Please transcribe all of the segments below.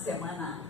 semana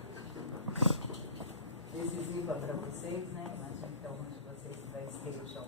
decisiva para vocês, né? Imagino que alguns de vocês já estejam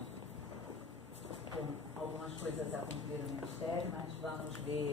com algumas coisas a cumprir no Ministério, mas vamos ver,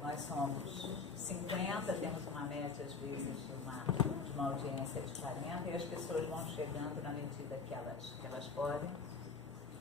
nós somos 50, temos uma média às vezes de uma audiência de 40 e as pessoas vão chegando na medida que elas podem.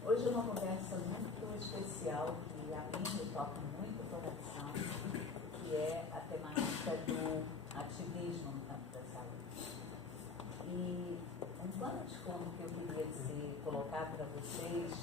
Hoje é uma conversa muito especial que a mim me toca muito o coração, que é a temática do ativismo no campo da saúde. E um pano de fundo que eu queria colocar para vocês,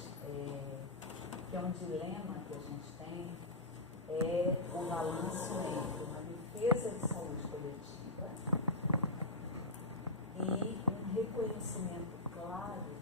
que é um dilema que a gente tem, é o balanço entre uma defesa de saúde coletiva e um reconhecimento claro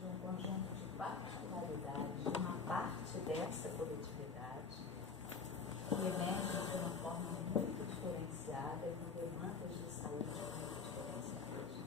de um conjunto de particularidades de uma parte dessa coletividade que emerge de uma forma muito diferenciada e com demandas de saúde muito diferenciadas.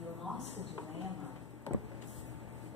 E o nosso dilema,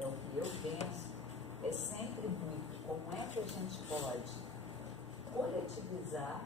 é o que eu penso, é sempre muito como é que a gente pode coletivizar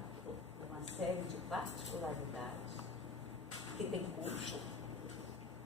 uma série de particularidades que tem custo,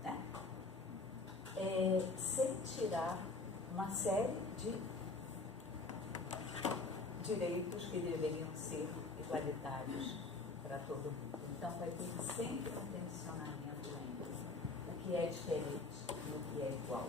né? Sem tirar uma série de direitos que deveriam ser igualitários para todo mundo. Então, vai ter sempre um tensionamento entre o que é diferente e o que é igual.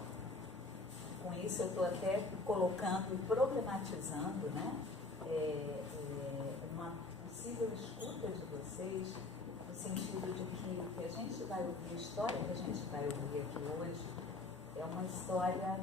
Com isso, eu estou até colocando e problematizando, né, uma possível escuta de vocês, no sentido de que o que a gente vai ouvir, a história que a gente vai ouvir aqui hoje, é uma história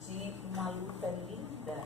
de uma luta linda,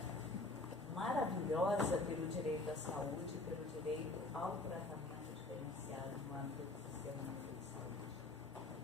maravilhosa pelo direito à saúde, pelo direito ao tratamento diferenciado no âmbito do Sistema Único de Saúde.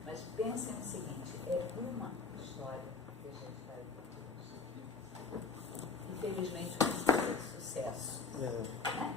Mas pensem o seguinte, é uma história que a gente vai ouvir hoje. Infelizmente, uma história de sucesso. Né?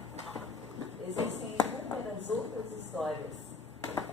Existem inúmeras outras histórias,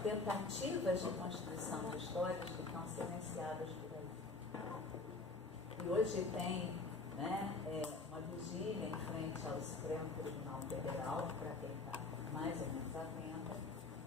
tentativas de constituição de histórias que estão silenciadas por aí. E hoje tem, né, uma vigília em frente ao Supremo Tribunal Federal, para quem está mais ou menos atenta.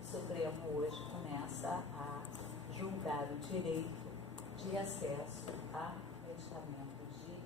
O Supremo hoje começa a julgar o direito de acesso a medicamento de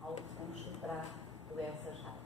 alto custo para doenças raras.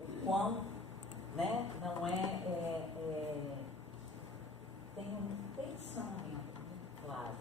O quão, né, não tem um tensionamento muito claro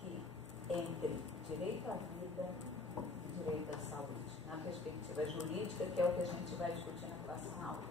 que entre direito à vida e direito à saúde, na perspectiva jurídica, que é o que a gente vai discutir na próxima aula.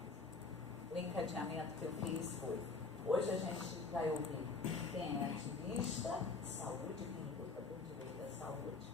O encadeamento que eu fiz foi, hoje a gente vai ouvir quem é ativista de saúde, quem luta pelo direito à saúde.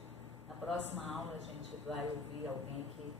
Na próxima aula a gente vai ouvir alguém que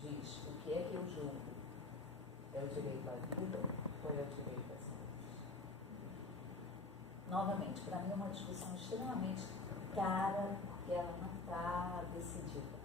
diz o que é que eu julgo. É o direito à vida ou é o direito à saúde? Novamente, para mim é uma discussão extremamente cara, porque ela não está decidida.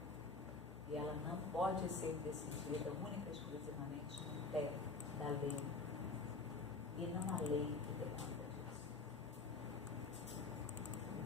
E ela não pode ser decidida única e exclusivamente no pé da lei. E não a lei que demanda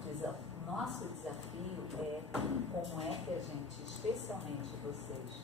disso. O nosso desafio é como é que a gente, especialmente vocês,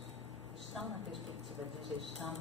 que estão na perspectiva de gestão,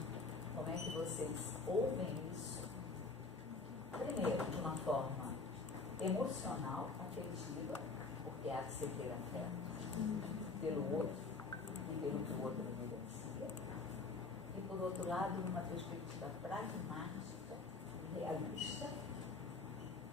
como é que vocês ouvem isso, primeiro, de uma forma emocional, afetiva, porque há de se ter afeto pelo outro e pelo que o outro evidencia, e por outro lado, numa perspectiva pragmática, realista,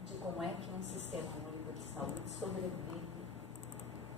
de como é que um sistema único de saúde sobrevive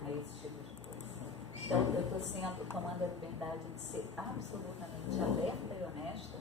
a esse tipo de coisa. Então, eu estou tomando a liberdade de ser absolutamente aberta e honesta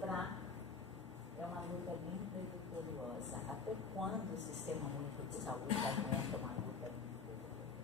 para... É uma luta linda e vitoriosa. Até quando o Sistema Único de Saúde aguenta uma luta linda e vitoriosa?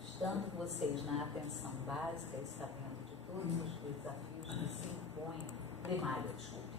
Estando vocês na atenção básica e sabendo de todos os desafios que se impõem, primária, desculpe,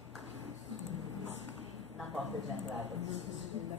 na porta de entrada do sistema.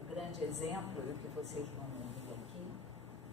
O grande exemplo, e o que vocês vão ouvir aqui,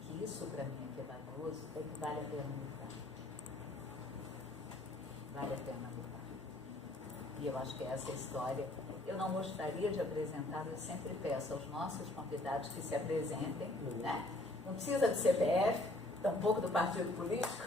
que isso para mim é valioso, é que vale a pena lutar. Vale a pena lutar. E eu acho que essa história, eu não gostaria de apresentar, eu sempre peço aos nossos convidados que se apresentem, né? Não precisa de CPF, tampouco do partido político,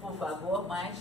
por favor, mas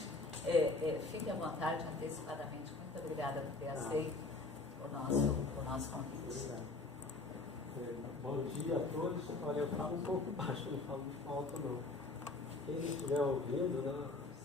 fique à vontade antecipadamente. Muito obrigada por ter aceito o nosso convite. Bom dia a todos. Olha, eu falo um pouco baixo, não falo muito alto não. Quem estiver ouvindo, né,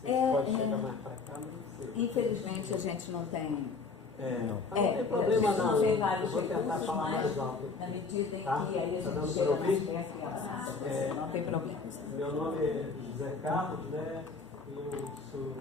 você pode chegar mais para cá, não sei. Infelizmente a gente não tem. Não tem problema não. Tem vários vou tentar recursos, falar mas mais alto. na medida em Tá? que aí a Tá gente dando chega para mais ouvir? perto e avança, não tem problema. Meu nome é José Carlos, né? Eu sou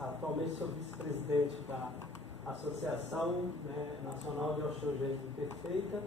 atualmente sou vice-presidente da Associação, né, Nacional de Osteogênese Imperfeita.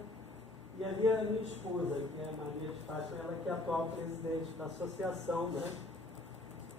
E ali a minha esposa, que é a Maria de Fátima, ela que é a atual presidente da associação, né?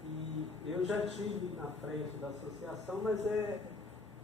E eu já estive na frente da associação, mas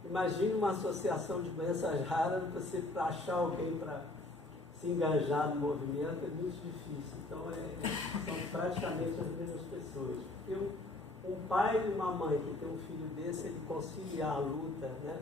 imagine uma associação de doenças raras, você para achar alguém para se engajar no movimento é muito difícil. Então são praticamente as mesmas pessoas. Um pai e uma mãe que tem um filho desse, ele conciliar a luta, né,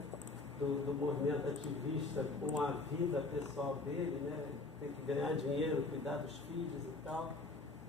do movimento ativista com a vida pessoal dele, né, tem que ganhar dinheiro, cuidar dos filhos e tal,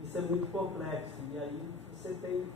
isso é muito complexo. E aí você tem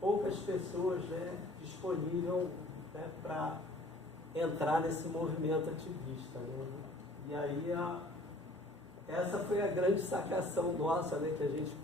poucas pessoas, né, disponíveis, né, para entrar nesse movimento ativista, né? E aí essa foi a grande sacação nossa, né, que a gente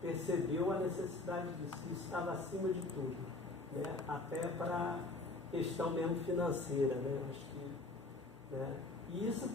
percebeu a necessidade disso, que isso estava acima de tudo, né, até para questão mesmo financeira, né? Acho que, né? E isso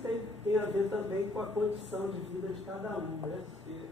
tem a ver também com a condição de vida de cada um, né? Porque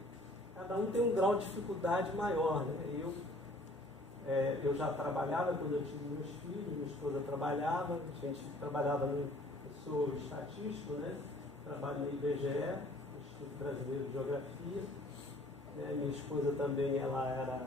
cada um tem um grau de dificuldade maior, né? Eu já trabalhava quando eu tive meus filhos, minha esposa trabalhava, a gente trabalhava eu sou estatístico, né? Trabalho no IBGE, Instituto Brasileiro de Geografia, né? Minha esposa também, ela era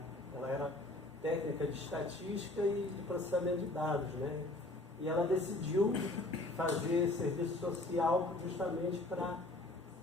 técnica de estatística e de processamento de dados, né? E ela decidiu fazer serviço social justamente para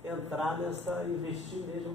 entrar investir mesmo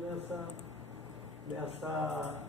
nessa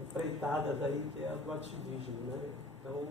empreitada daí que é do ativismo, né? Então,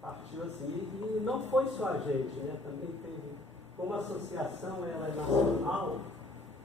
partiu assim. E não foi só a gente, né? Também teve, como a associação ela é nacional,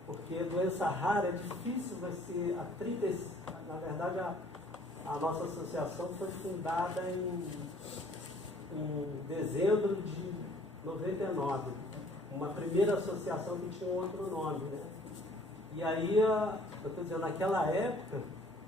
porque doença rara é difícil você, na verdade a nossa associação foi fundada em dezembro de 99, uma primeira associação que tinha um outro nome, né? E aí, eu estou dizendo, naquela época,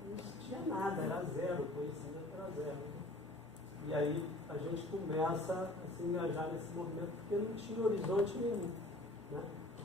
não existia nada, era zero, o conhecimento era zero, né? E aí a gente começa a se engajar nesse movimento, porque não tinha horizonte nenhum, né?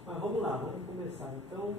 Mas vamos lá, vamos começar. Então,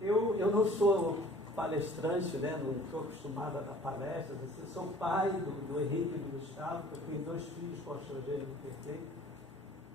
eu não sou palestrante, né? Não estou acostumado a dar palestras, assim, sou pai do Henrique e do Gustavo, eu tenho 2 filhos com osteogênese imperfeita,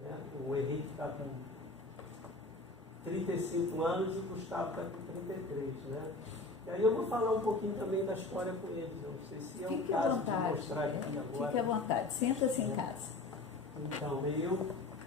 né? O Henrique está com 35 anos e o Gustavo está com 33, né? E aí eu vou falar um pouquinho também da história com eles, eu não sei se é o caso de mostrar aqui agora. Fique à vontade, senta-se em casa. Então,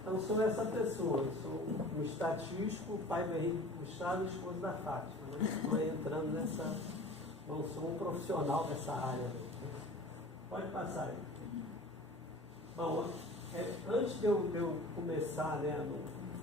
eu sou essa pessoa, eu sou um estatístico, pai do Henrique Gustavo e esposo da Fátima. Né? Estou entrando não sou um profissional dessa área. Né? Pode passar aí. Bom, antes de eu começar, né,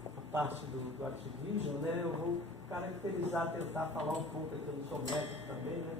a parte do ativismo, né, eu vou caracterizar, tentar falar um pouco, aqui, eu não sou médico também, né?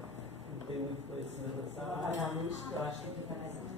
Não tenho muito conhecimento dessa área.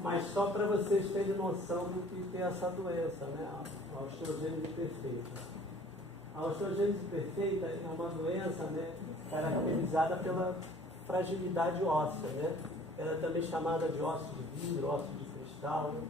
Mas só para vocês terem noção do que é essa doença, né? A osteogênese imperfeita. A osteogênese imperfeita é uma doença, né, caracterizada pela fragilidade óssea, né? Ela é também chamada de osso de vidro, osso de cristal. Né?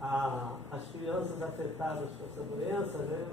As crianças afetadas por essa doença, né,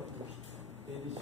eles,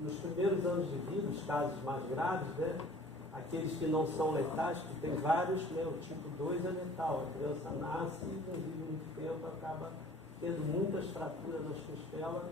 nos primeiros anos de vida, os casos mais graves, né, aqueles que não são letais, que tem vários, né, o tipo 2 é letal, a criança nasce e não vive muito tempo, acaba tendo muitas fraturas nas costelas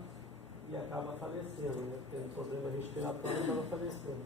e acaba falecendo, né, tendo problema respiratório e acaba falecendo.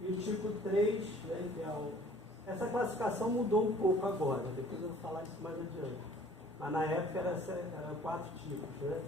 E o tipo 3, né, que é essa classificação mudou um pouco agora, depois eu vou falar isso mais adiante. Mas na época eram 4 tipos, né?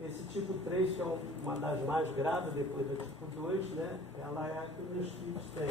Esse tipo 3, que é uma das mais graves, depois do tipo 2, né? Ela é a que meus filhos têm.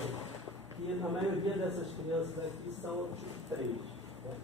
E a maioria dessas crianças aqui são o tipo 3, né?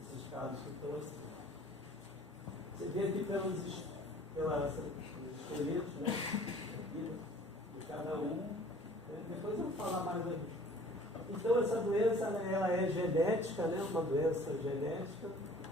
Esses casos que estão aqui. Você vê aqui pelos esqueletos, né? Aqui, de cada um, Depois eu vou falar mais aqui. Então, essa doença ela é genética, né? Uma doença genética,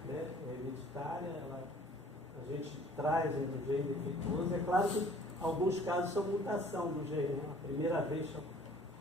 né? Hereditária. A gente traz um gene defeituoso. É claro que alguns casos são mutação do gene. Né? A primeira vez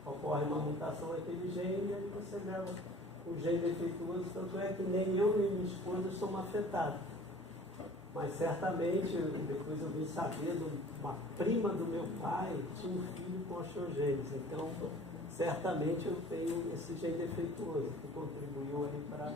ocorre uma mutação naquele gene e aí você leva o gene defeituoso. Tanto é que nem eu nem minha esposa somos afetados. Mas certamente, depois eu vim saber de uma prima do meu pai que tinha um filho com osteogênese. Então, certamente eu tenho esse gene defeituoso que contribuiu aí para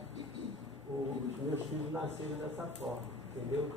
os meus filhos nascerem dessa forma, entendeu?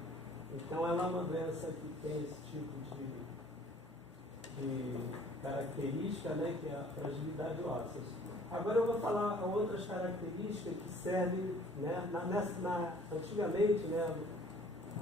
Então, ela é uma doença que tem esse tipo de característica, né, que é a fragilidade óssea. Agora eu vou falar outras características que servem, né, antigamente, né,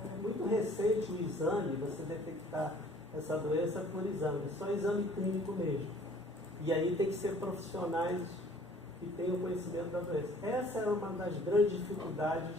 é muito recente o exame, você detectar essa doença por exame, só exame clínico mesmo. E aí tem que ser profissionais que tenham conhecimento da doença. Essa é uma das grandes dificuldades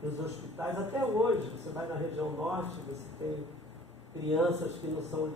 dos hospitais. Até hoje, você vai na região norte, você tem crianças que não são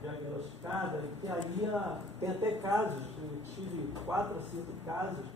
diagnosticadas, e que aí tem até casos, eu tive 4 ou 5 casos,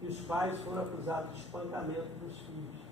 que os pais foram acusados de espancamento dos filhos.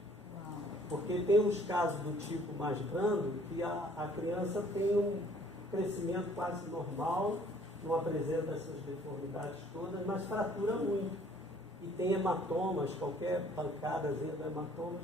Porque tem uns casos do tipo mais grande que a criança tem um crescimento quase normal, não apresenta essas deformidades todas, mas fratura muito. E tem hematomas, qualquer pancadazinha de hematomas,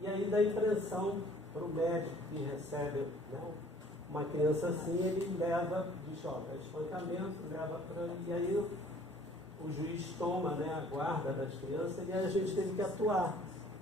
e aí dá impressão para o médico que recebe, né, uma criança assim, ele leva, diz, ó, é espancamento, leva para... E aí o juiz toma, né, a guarda das crianças, e aí a gente teve que atuar,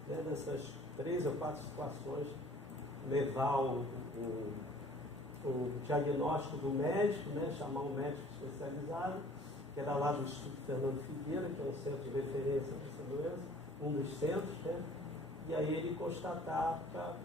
né, nessas 3 ou 4 situações, levar o diagnóstico do médico, né, chamar um médico especializado, que era lá do Instituto Fernando Figueira, que é um centro de referência dessa doença, um dos centros, né, e aí ele constatar para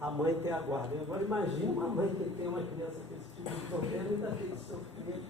a mãe ter a guarda. Agora imagine uma mãe que tem uma criança com esse tipo de problema e ainda tem que sofrer,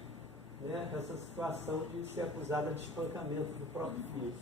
né, essa situação de ser acusada de espancamento do próprio filho.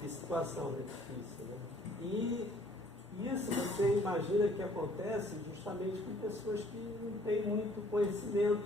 Que situação é difícil, né? E isso você imagina que acontece justamente com pessoas que não têm muito conhecimento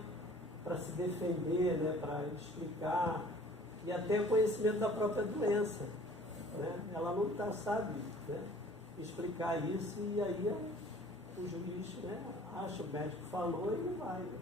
para se defender, né, para explicar, e até conhecimento da própria doença. Né? Ela não sabe, né, explicar isso, e aí o juiz, né, acha, o médico falou e não vai. Né?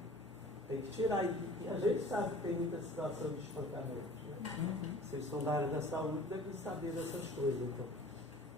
Tem que tirar. E a gente sabe que tem muita situação de espancamento. Né? Vocês são da área da saúde, devem saber dessas coisas. Então,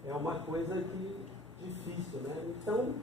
é uma coisa que difícil, né? Então,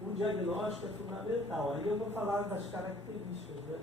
o diagnóstico é fundamental. Aí eu vou falar das características, né?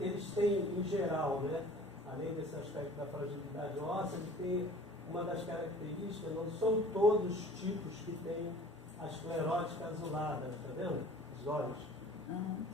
Eles têm, em geral, né, além desse aspecto da fragilidade óssea, eles têm uma das características, não são todos os tipos que têm a esclerótica azulada, está vendo? Os olhos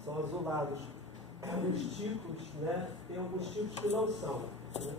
são azulados. Os tipos, né, tem alguns tipos que não são, né?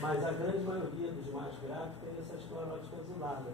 Mas a grande maioria dos mais graves tem essa esclerótica azulada.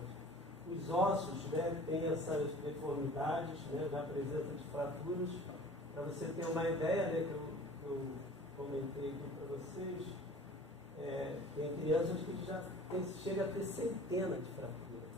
Os ossos, né, têm essas deformidades, né, já apresentam de fraturas. Para você ter uma ideia, né, que eu comentei aqui para vocês, tem crianças que já chega a ter centenas de fraturas.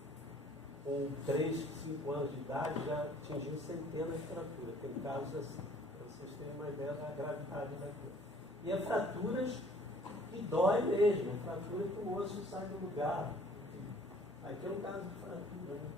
Com 3, 5 anos de idade já atingiu centenas de fraturas. Tem casos assim, para vocês terem uma ideia da gravidade daquilo. E é fraturas que dói mesmo, é fratura que o osso sai do lugar. Aqui é um caso de fratura, né?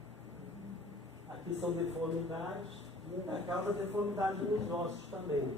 Aqui são deformidades, e ainda causa deformidade nos ossos também,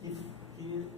que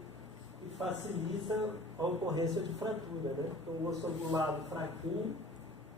facilita a ocorrência de fratura, né? Então, o osso angulado fraquinho,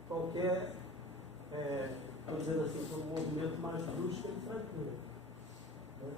qualquer, vamos dizer assim, por um movimento mais brusco, ele fratura. Né?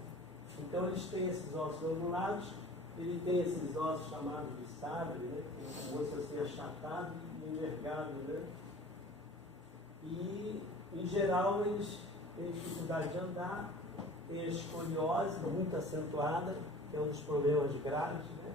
Então, eles têm esses ossos angulados, ele tem esses ossos chamados de sabre, né? Que é um osso assim achatado e envergado, né? E, em geral, eles têm dificuldade de andar, tem a escoliose muito acentuada, que é um dos problemas graves, né?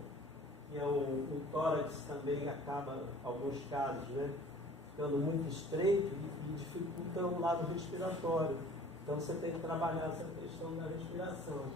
Que é o tórax também acaba, em alguns casos, né, ficando muito estreito e dificulta o lado respiratório. Então você tem que trabalhar essa questão da respiração.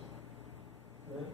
Né?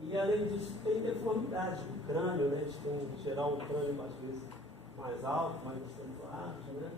E além disso tem deformidades do crânio, né? Eles têm, em geral, um crânio às vezes mais alto, mais acentuado, né?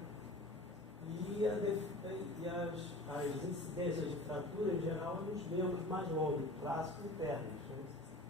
e as incidências de fratura, em geral, nos membros mais longos, clássicos e internos, né?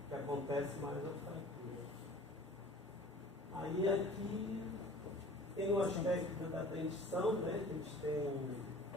Que acontece mais a fratura. Aí aqui tem o aspecto da dentição, né? Que eles têm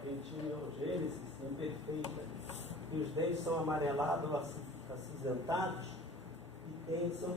dentinogênese imperfeita, e os dentes são amarelados ou acinzentados, e são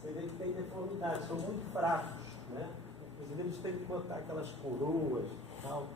você vê que tem deformidade, são muito fracos, né? Inclusive eles têm que botar aquelas coroas, tal,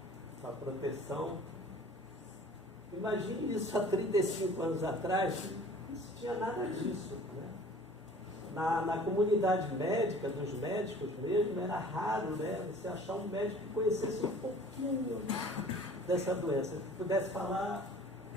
para proteção. Imagine isso há 35 anos atrás, não se tinha nada disso, né? Na comunidade médica, dos médicos mesmo, era raro, né, você achar um médico que conhecesse um pouquinho dessa doença. Se pudesse falar,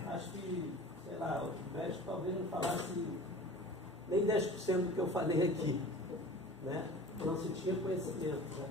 acho que, sei lá, o médico talvez não falasse nem 10% do que eu falei aqui, né? Não se tinha conhecimento, né?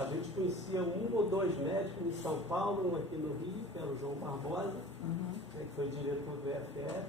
A gente conhecia um ou dois médicos em São Paulo, um aqui no Rio, que era o João Barbosa, né, que foi diretor do EFF,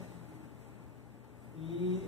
e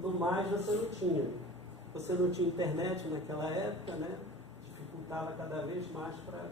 no mais você não tinha. Você não tinha internet naquela época, né? Dificultava cada vez mais para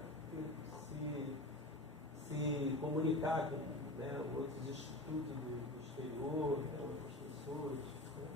se comunicar com, né, outros institutos do exterior, né, outras pessoas. Né?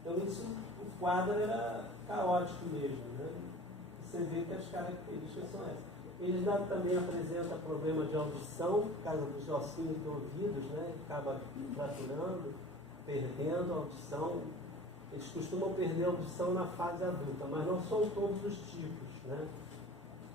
Então isso, o quadro era caótico mesmo, né? Você vê que as características são essas. Eles também apresentam problema de audição, por causa dos ossinhos de ouvidos, né? Acaba fraturando, perdendo a audição. Eles costumam perder a audição na fase adulta, mas não são todos os tipos, né?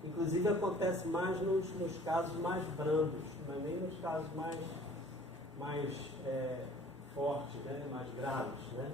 Inclusive acontece mais nos casos mais brandos, não é nem nos casos mais fortes, né? Mais graves, né?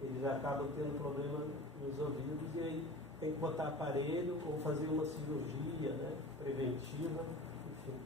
Eles acabam tendo problema nos ouvidos e aí tem que botar aparelho ou fazer uma cirurgia, né? Preventiva, enfim.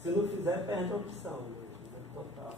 Se não fizer, perde a opção, né? Total.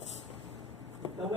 Então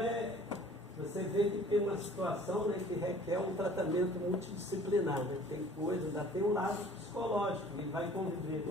você vê que tem uma situação, né, que requer um tratamento multidisciplinar, né? Tem coisa, ainda tem um lado psicológico, ele vai conviver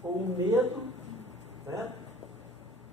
com o medo, né?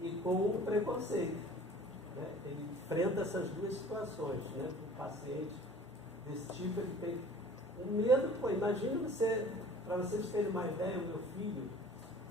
E com o preconceito, né? Ele enfrenta essas duas situações, né? O paciente desse tipo, ele tem um medo, pô, imagina para vocês terem uma ideia, o meu filho,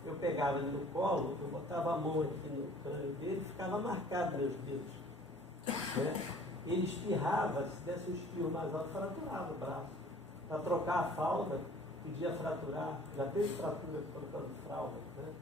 eu pegava ele no colo, eu botava a mão aqui no crânio dele, ficava marcado meus dedos, né? Ele espirrava, se desse um espirro mais alto, fraturava o braço. Para trocar a fralda, podia fraturar, já teve fratura trocando fralda, né?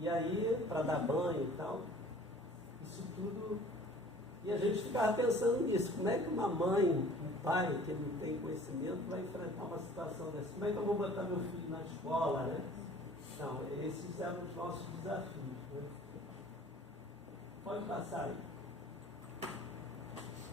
E aí, para dar banho e tal, isso tudo. E a gente ficava pensando nisso, como é que uma mãe, um pai que não tem conhecimento vai enfrentar uma situação dessa? Como é que eu vou botar meu filho na escola, né? Então, esses eram os nossos desafios, né? Pode passar aí.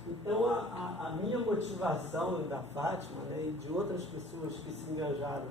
Então, a minha motivação da Fátima, né, e de outras pessoas que se engajaram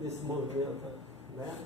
nesse movimento, né,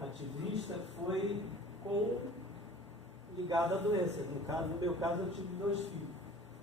ativista, foi ligado à doença. No meu caso, eu tive 2 filhos.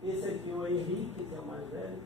Esse aqui é o Henrique, que é o mais velho.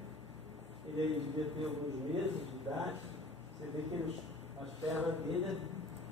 Ele aí devia ter alguns meses de idade. Você vê que as pernas dele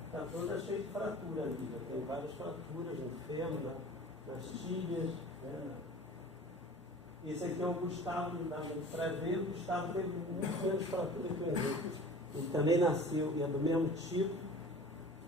estão todas cheias de fratura ali. Já tem várias fraturas no fêmur, nas tíbias, né? Esse aqui é o Gustavo, para ver, o Gustavo teve muito menos fratura que o Henrique. Ele também nasceu, e é do mesmo tipo,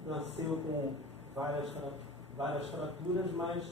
nasceu com várias fraturas, mas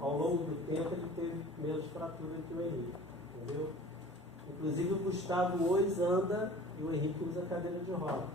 ao longo do tempo ele teve menos fratura que o Henrique, entendeu? Inclusive o Gustavo hoje anda e o Henrique usa cadeira de roda.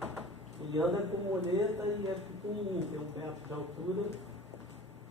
Ele anda com muleta e é pequenininho, tem 1 metro de altura.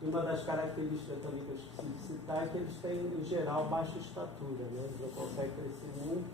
E uma das características também que eu esqueci de citar é que eles têm, em geral, baixa estatura, né? Eles não conseguem crescer muito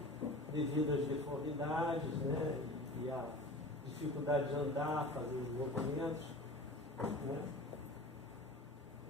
devido às deformidades, né? E a dificuldade de andar, fazer os movimentos, né?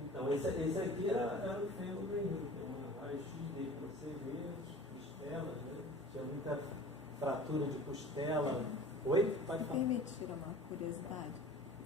Então, esse aqui era o fêmur do Henrique, uma raio-x dele, para você ver, as costelas, né? Tinha muita fratura de costela. Oi? Pode falar. Me tira uma curiosidade.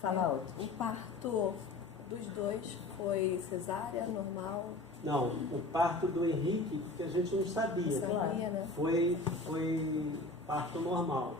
Fala alto. O parto dos 2 foi cesárea, normal? Não, o parto do Henrique, que a gente não sabia, Né? foi parto normal.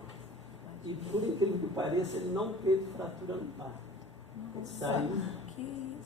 E por incrível que pareça, ele não teve fratura no parto. Ele saiu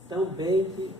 tão bem que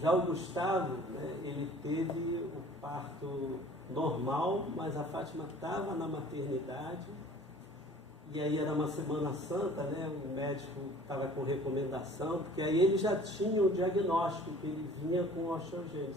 já o Gustavo, né, ele teve o parto normal, mas a Fátima estava na maternidade e aí era uma Semana Santa, né? O médico estava com recomendação, porque aí ele já tinha o diagnóstico que ele vinha com osteogênese.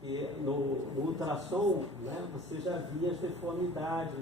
E no ultrassom, né, você já via as deformidades,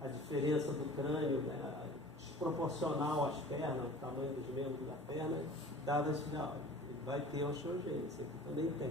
a diferença do crânio, né, desproporcional às pernas, o tamanho dos membros da perna, dava esse sinal. Ele vai ter osteogênese, ele também tem.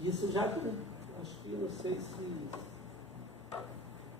Isso já, acho que não sei se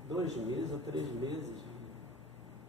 2 meses ou 3 meses,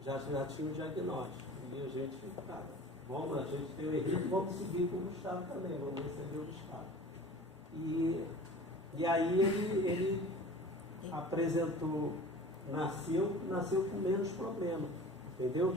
já tinha o diagnóstico. E a gente, cara, a gente tem o Henrique, vamos seguir com o Gustavo também, vamos receber o Gustavo. E aí ele apresentou, nasceu com menos problema, entendeu?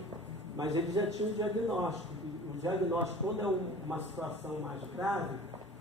Mas ele já tinha o diagnóstico. O diagnóstico, quando é uma situação mais grave,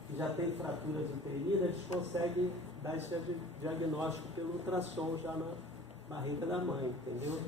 que já tem fraturas uterinas, eles conseguem dar esse diagnóstico pelo ultrassom já na barriga da mãe, entendeu?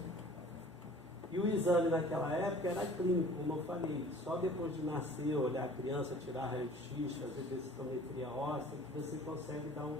E o exame naquela época era clínico, como eu falei. Só depois de nascer, olhar a criança, tirar raio-x, fazer densitometria óssea, que você consegue dar um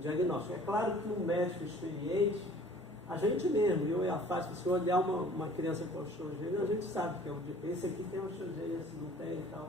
diagnóstico. É claro que um médico experiente, a gente mesmo, eu e a Fátima, se olhar uma criança com osteogênese, a gente sabe que esse aqui tem osteogênese, esse não tem e tal.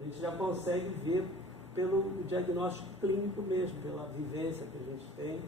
A gente já consegue ver pelo diagnóstico clínico mesmo, pela vivência que a gente tem,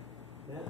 né?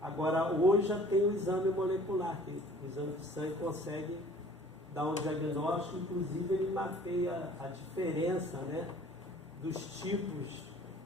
Agora, hoje já tem o exame molecular, que o exame de sangue consegue dar um diagnóstico, inclusive ele mapeia a diferença, né, dos tipos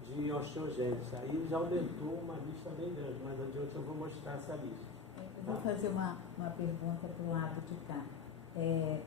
de osteogênese. Aí já aumentou uma lista bem grande, mas adiante eu vou mostrar essa lista. Eu vou fazer uma pergunta para o lado de cá.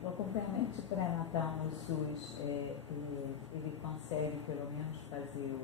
O acompanhamento pré-natal no SUS, ele consegue pelo menos fazer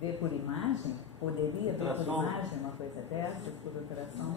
ver por imagem? Poderia ver por imagem uma coisa dessa, por ultrassom?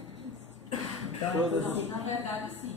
Então, na verdade, sim.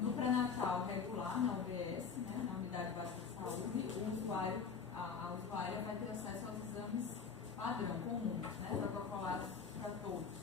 No pré-natal regular, na UBS, né, na Unidade Básica de Saúde, a usuária vai ter acesso aos exames padrão, comuns, né, protocolados para todos.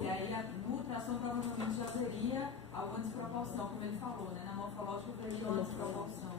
E aí, no ultrassom, provavelmente já veria alguma desproporção, como ele falou, né, na morfológica veria uma desproporção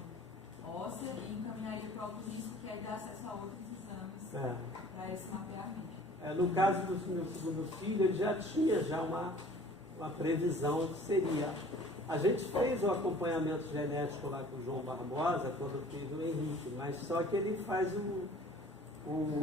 óssea e encaminharia para outros riscos, que aí dá acesso a outros exames para esse mapeamento. No caso do meu segundo filho, ele já tinha uma previsão que seria. A gente fez o acompanhamento genético lá com o João Barbosa, quando fez o Henrique, mas só que ele faz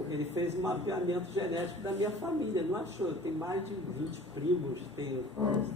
ele fez um mapeamento genético da minha família, não achou? Tem mais de 20 primos,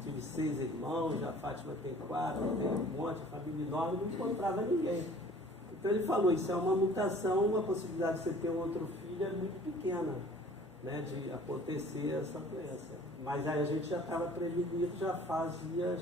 tive 6 irmãos, a Fátima tem 4, tem um monte, a família enorme, não encontrava ninguém. Então ele falou, isso é uma mutação, a possibilidade de você ter um outro filho é muito pequena, né, de acontecer essa doença. Mas aí a gente já estava prevenido, já fazia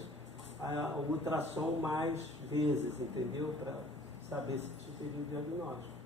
o ultrassom mais vezes, entendeu? Para saber se teria o diagnóstico.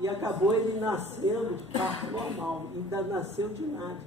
E acabou ele nascendo de parto normal, ainda nasceu de nádega.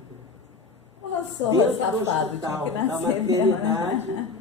Nossa, dentro do hospital, da maternidade.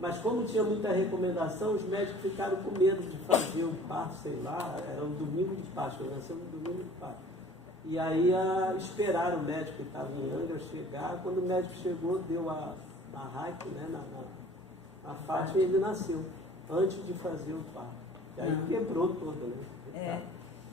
Mas como tinha muita recomendação, os médicos ficaram com medo de fazer o parto, sei lá, era um domingo de Páscoa, nasceu no domingo de Páscoa. E aí esperaram o médico que estava em Angra chegar. Quando o médico chegou, deu a hack, né, na Fátima, e ele nasceu, antes de fazer o parto. E aí quebrou todo, né?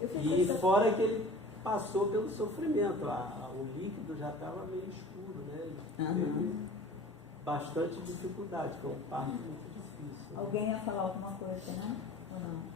E fora que ele passou pelo sofrimento, o líquido já estava meio escuro, né? Ele teve bastante dificuldade, foi um parto muito difícil. Alguém ia falar alguma coisa, né? Ou não?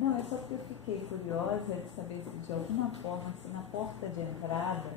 Não, é só porque eu fiquei curiosa de saber se de alguma forma, se na porta de entrada,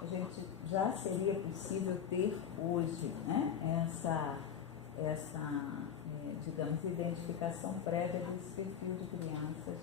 a gente já seria possível ter hoje, né, essa digamos, identificação prévia desse perfil de crianças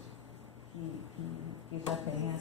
que já tem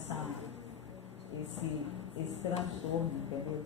esse transtorno, entendeu?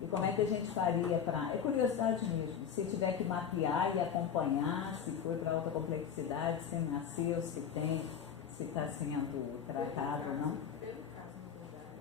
E como é que a gente faria para... É curiosidade mesmo, se tiver que mapear e acompanhar, se foi para alta complexidade, se nasceu, se tem, se está sendo tratado ou não. Pelo caso, na verdade,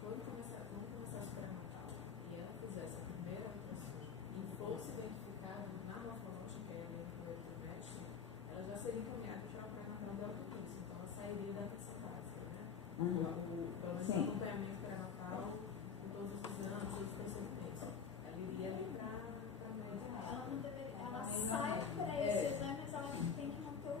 quando começasse o pré-natal e ela fizesse a primeira ultrassom e fosse identificada na morfológica do trimestre, ela já seria encaminhada para o pré-natal de alto curso, então ela sairia da atenção básica, né? Pelo menos o acompanhamento pré-natal, com todos os exames, todos os procedimentos. Ela iria ali para a média. Ela não deveria, ela sai para esse exame, mas ela tem que manter o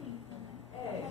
vínculo, né?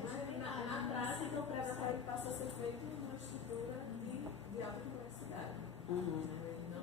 Mas na prática, o pré-natal passa a ser feito numa estrutura de alta complexidade. Não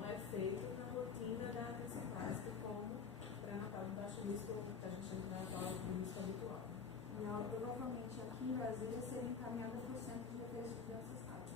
provavelmente aqui em Brasília seria encaminhada para o Centro de Referência de Doenças Raras.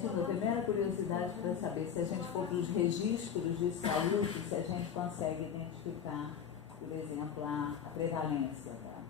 Tipo, a primeira curiosidade para saber se a gente for para os registros de saúde, se a gente consegue identificar, por exemplo, a prevalência da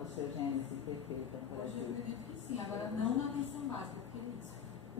osteogênese perfeita por Hoje eu aqui. acredito que sim, agora não na atenção básica, porque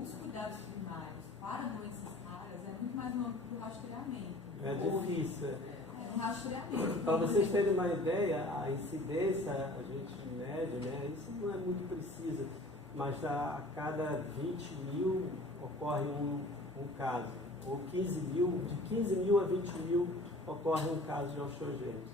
os cuidados primários para doenças raras é muito mais no âmbito do rastreamento. É difícil. É um rastreamento. Para vocês terem uma ideia, a incidência, a gente mede, né? Isso não é muito preciso, mas a cada 20 mil ocorre um caso, ou 15 mil, de 15 mil a 20 mil ocorre um caso de osteogênese.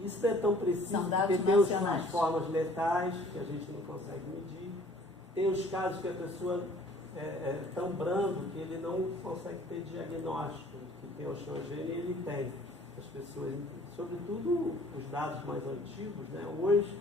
Isso não é tão preciso, São dados porque tem nacionais. as formas letais que a gente não consegue medir, tem os casos que a pessoa é tão brando que ele não consegue ter diagnóstico que tem osteogênese, e ele tem. As pessoas, sobretudo os dados mais antigos, né? Hoje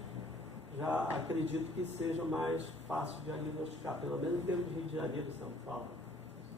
já acredito que seja mais fácil de diagnosticar, pelo menos em termos de Rio de Janeiro e São Paulo,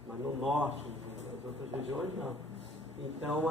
mas no norte, nas outras regiões não. Então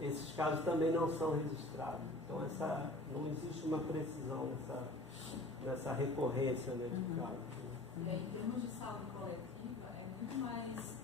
esses casos também não são registrados. Então não existe uma precisão nessa recorrência de casos. Em termos de saúde coletiva, é muito mais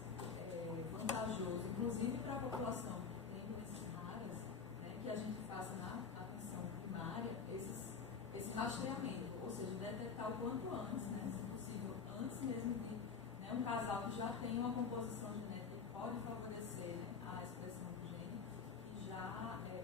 vantajoso, inclusive para a população que tem doenças raras, né, que a gente faça na atenção primária esse rastreamento, ou seja, detectar o quanto antes, né, se possível, antes mesmo de um casal que já tem uma composição genética que pode favorecer, né, a expressão do gene,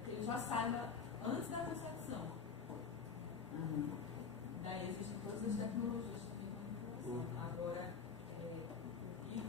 que ele já saiba antes da concepção. Daí existem todas as tecnologias que ficam em relação. Agora,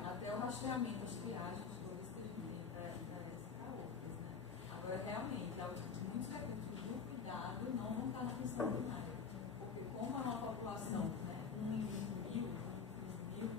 até o rastreamento, as triagens todas que a gente tem para essa para outras, né? Agora, realmente, muitos recursos do cuidado não vão estar na atenção primária, porque como é uma população, né, 1 em 20 mil, 1 em 15 mil,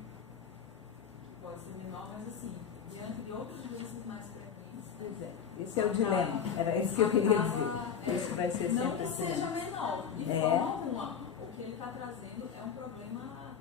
pode ser menor, mas assim, diante de outras doenças mais frequentes. Pois é, esse é o dilema, era isso que eu queria dizer. Isso vai ser sempre não que seja menor, de forma alguma. O que ele está trazendo é um problema,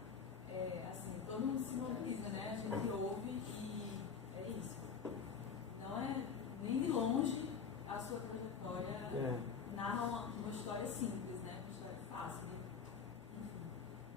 assim, todo mundo se mobiliza, né? A gente ouve e é isso. Não é nem de longe a sua trajetória narra uma história simples, né? Uma história fácil, enfim.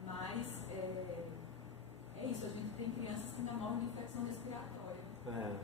Mas é isso, a gente tem crianças que ainda morrem de infecção respiratória, né?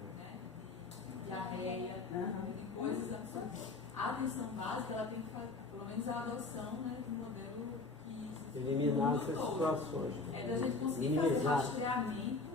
De diarreia, de coisas absurdas. A atenção básica, ela tem que fazer, pelo menos a adoção, né, de um modelo que eliminar essas situações. É da gente conseguir fazer rastreamento,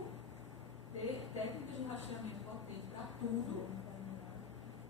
ter técnicas de rastreamento potente para tudo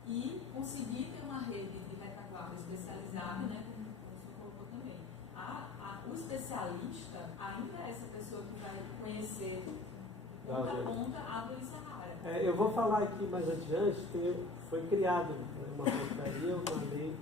e conseguir ter uma rede de retaguarda especializada, né, como você colocou também. O especialista ainda é essa pessoa que vai conhecer de ponta a ponta a doença rara. Eu vou falar aqui mais adiante, foi criado uma portaria, uma lei,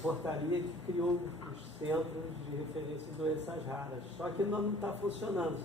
portaria que criou os centros de referência de doenças raras. Só que não está funcionando.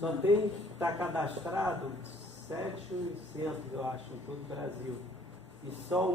Só está cadastrado 7 centros, eu acho, em todo o Brasil. E só